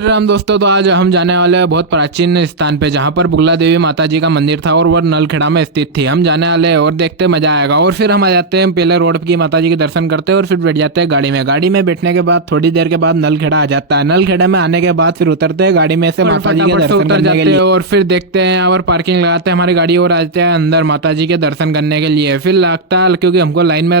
राम दोस्तों, तो आज हम जाने वाले हैं बहुत प्राचीन स्थान पे जहाँ पर बुगला देवी माता जी का मंदिर था और वह नलखेड़ा में स्थित थी। हम जाने वाले हैं और देखते मजा आएगा। और फिर हम आ जाते हैं पहले रोड की माता जी के दर्शन करते हैं और फिर बैठ जाते हैं गाड़ी में। गाड़ी में बैठने के बाद थोड़ी देर के बाद नलखेड़ा आ जाता है। नलखेड़ा में आने के बाद फिर उतरते हैं गाड़ी में से माता जी के दर्शन उतर जाते हैं और फिर देखते हैं यहाँ पर पार्किंग लगाते हैं हमारी गाड़ी और आ जाते हैं अंदर माता जी के दर्शन करने के लिए। फिर लगता है क्योंकि हमको लाइन में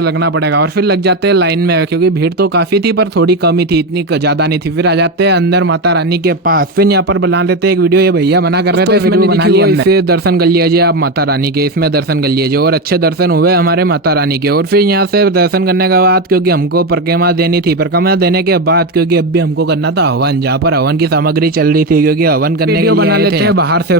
लगना पड़ेगा और फिर लग जाते हैं लाइन में क्योंकि भीड़ तो काफी थी पर थोड़ी कम ही थी, इतनी ज्यादा नहीं थी। फिर आ जाते हैं अंदर माता रानी के पास। फिर यहाँ पर बना लेते एक वीडियो, ये भैया मना कर रहे थे, वीडियो बना लिया हमने। इसे दर्शन कर लीजिए आप माता रानी के, इसमें दर्शन कर लीजिए और अच्छे दर्शन हुए हमारे माता रानी के। और फिर यहाँ से दर्शन करने के बाद क्योंकि हमको परिक्रमा देनी थी, परिक्रमा देने के बाद क्योंकि अब भी हमको करना था हवन, जहाँ पर हवन की सामग्री चल रही थी क्योंकि हवन करने के बना लेते हैं बाहर से।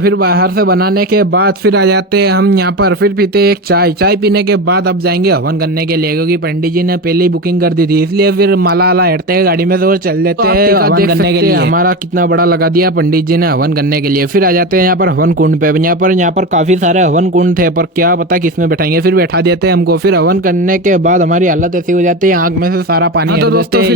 फिर बाहर से बनाने के बाद फिर आ जाते हैं हम यहाँ पर, फिर पीते एक चाय। चाय पीने के बाद अब जाएंगे हवन करने के लिए क्योंकि पंडित जी ने पहले ही बुकिंग कर दी थी, इसलिए फिर माला वाला हटते हैं गाड़ी में से और चल देते हैं हवन करने के लिए। हमारा कितना बड़ा लगा दिया पंडित जी ने हवन करने के लिए। फिर आ जाते हैं यहाँ पर हवन कुंड पे। यहाँ पर काफी सारे हवन कुंड थे पर क्या पता किसमें बैठाएंगे, फिर बैठा देते हैं हमको। फिर हवन करने के बाद हमारी हालत ऐसी हो जाती है आंख में से सारा पानी तो दोस्तों फिर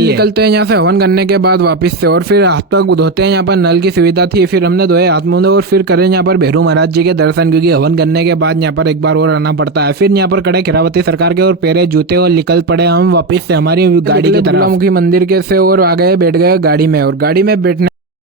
निकलते हैं यहाँ से हवन करने के बाद वापस से। और फिर हाथ तक धोते हैं, यहाँ पर नल की सुविधा थी, फिर हमने धोए हाथ मुंह और फिर करें यहाँ पर भैरू महाराज जी के दर्शन क्योंकि हवन करने के बाद यहाँ पर एक बार और आना पड़ता है। फिर यहाँ पर खड़े खिरावती सरकार के और पैरे जूते और निकल पड़े हम वापिस से हमारी गाड़ी की तरफ मुखी मंदिर के से और आ गए, बैठ गए गाड़ी में। और गाड़ी में बैठने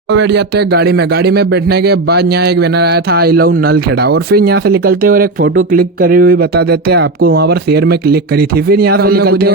बैठ जाते हैं गाड़ी में। गाड़ी में बैठने के बाद यहाँ एक बैनर आया था आई लव नलखेड़ा और फिर यहाँ से निकलते और एक फोटो क्लिक करी हुई बता देते हैं आपको, वहाँ पर शेयर में क्लिक करी थी। फिर यहाँ से निकलते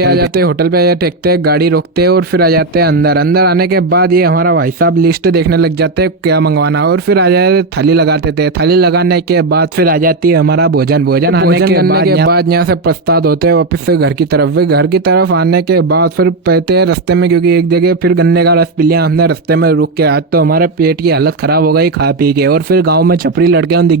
आ जाते होटल पे टेकते गाड़ी रोकते और फिर आ जाते हैं अंदर। अंदर आने के बाद ये हमारा भाई साहब लिस्ट देखने लग जाते हैं क्या मंगवाना और फिर आ जाए थाली लगाते थे। थाली लगाने के बाद फिर आ जाती है हमारा भोजन। भोजन आने के बाद यहाँ से प्रस्ताद होते हैं वापस से घर की तरफ। वे घर की तरफ आने के बाद फिर पहते हैं रास्ते में क्योंकि एक जगह फिर गन्ने का रस पी लिया हमने रास्ते में रुक के। आज तो हमारे पेट की हालत खराब हो गई खा पी के। और फिर गांव में छपरी लड़के दिख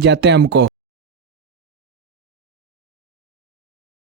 जाते हैं हमको।